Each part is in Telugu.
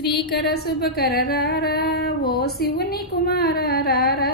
శ్రీకర శుభకర రారా ఓ శివుని కుమార రారా,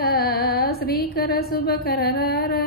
శ్రీకర శుభకర రారా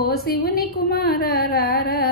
ఓ శివుని కుమార రారా,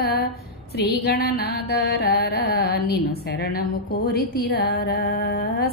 శ్రీ గణనాథ రారా నిన్ను శరణము కోరితిరారా,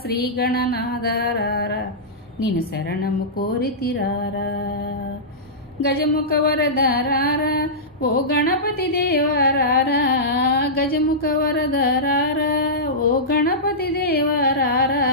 శ్రీ గణనాథ రారా నిన్ను శరణము కోరితిరారా. గజముఖ వరద రారా ఓ గణపతి దేవరారా, గజముఖ వరద రారా ఓ గణపతి దేవరారా,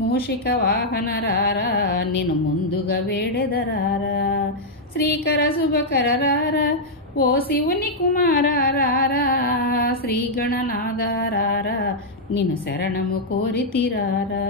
మూషిక వాహన రారా నిన్ను ముందుగా వేడెదరారా, శ్రీకర శుభకర రారా ఓ శివుని కుమార రారా, శ్రీ గణనాథ రారా నిన్ను శరణము కోరితిరారా.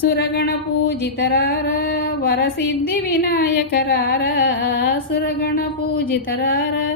సురగణ పూజితరారా వరసిద్ధి వినాయకరారా, సురగణ పూజితరారా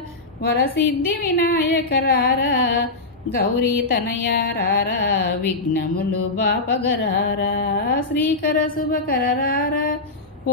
వరసిద్ధి వినాయకరారా, గౌరీ తనయారారా విఘ్నములు బాపగరారా, శ్రీకర శుభకర రారా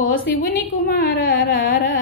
ఓ శివుని కుమార రారా,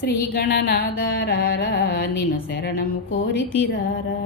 శ్రీ గణనాథ రారా నిన్ను శరణము కోరితిరారా.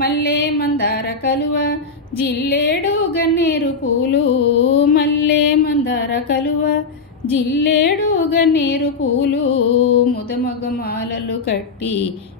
మల్లె మందార కలువ జిల్లేడు గన్నేరు పూలు, మల్లె మందార కలువ జిల్లేడు గన్నేరు పూలు, ముదమగమాలలు కట్టి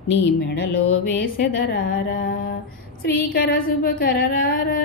నీ మెడలో వేసెదరారా, శ్రీకర శుభకర రారా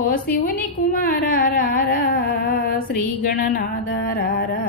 ఓ శివుని కుమార రారా, శ్రీ గణనాథ రారా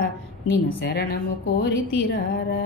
నిన్ను శరణము కోరితిరారా.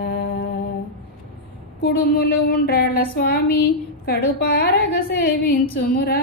కుడుములు ఉండ్రాళ్ళ స్వామి కడుపారగ సేవించుమురా,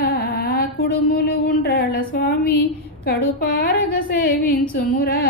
కుడుములు ఉండ్రాళ్ళ స్వామి కడుపారగ సేవించుమురా,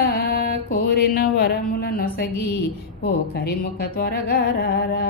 కోరిన వరముల నొసగి ఓ కరిముఖ త్వరగా రారా,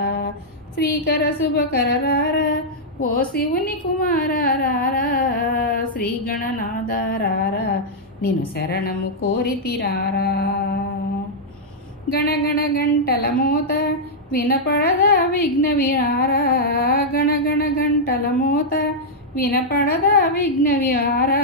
శ్రీకర శుభకర రారా ఓ శివుని కుమార రారా, శ్రీ గణనాథ రారా నిన్ను శరణము కోరితిరారా. గణగణ గంటల మోత వినపడదా విఘ్న విహారా, గణగణ గంటల మోత వినపడదా విఘ్న విహారా,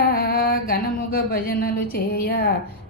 గణముగ భజనలు చేయ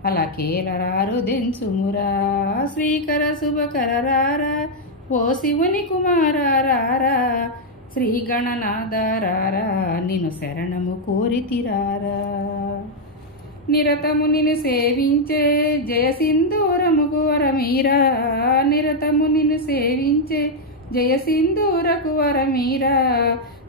అలా కేలరారు దెంచుమురా, శ్రీకర శుభకర రారా ఓ శివుని కుమార రారా, శ్రీ గణనాథ రారా నిన్ను శరణము కోరితిరారా. నిరతము నిన్ను సేవించే జయ సింధూరముకు వరమీరా, నిరతము నిన్ను సేవించే జయ సింధూరకు వరమీరా,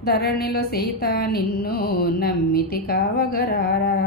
ధరణిలో సీత నిన్ను నమ్మితి కావగరారా,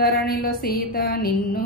ధరణిలో సీత నిన్ను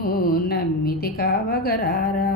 నమ్మితి కావగరారా,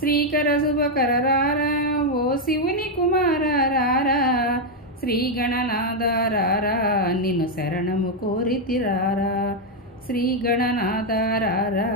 శ్రీకర శుభకర రారా ఓ శివుని కుమార రారా, శ్రీ గణనాథ రారా నిన్ను శరణము కోరితిరారా, శ్రీ గణనాథ రారా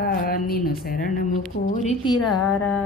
నిన్ను శరణము కోరితిరారా.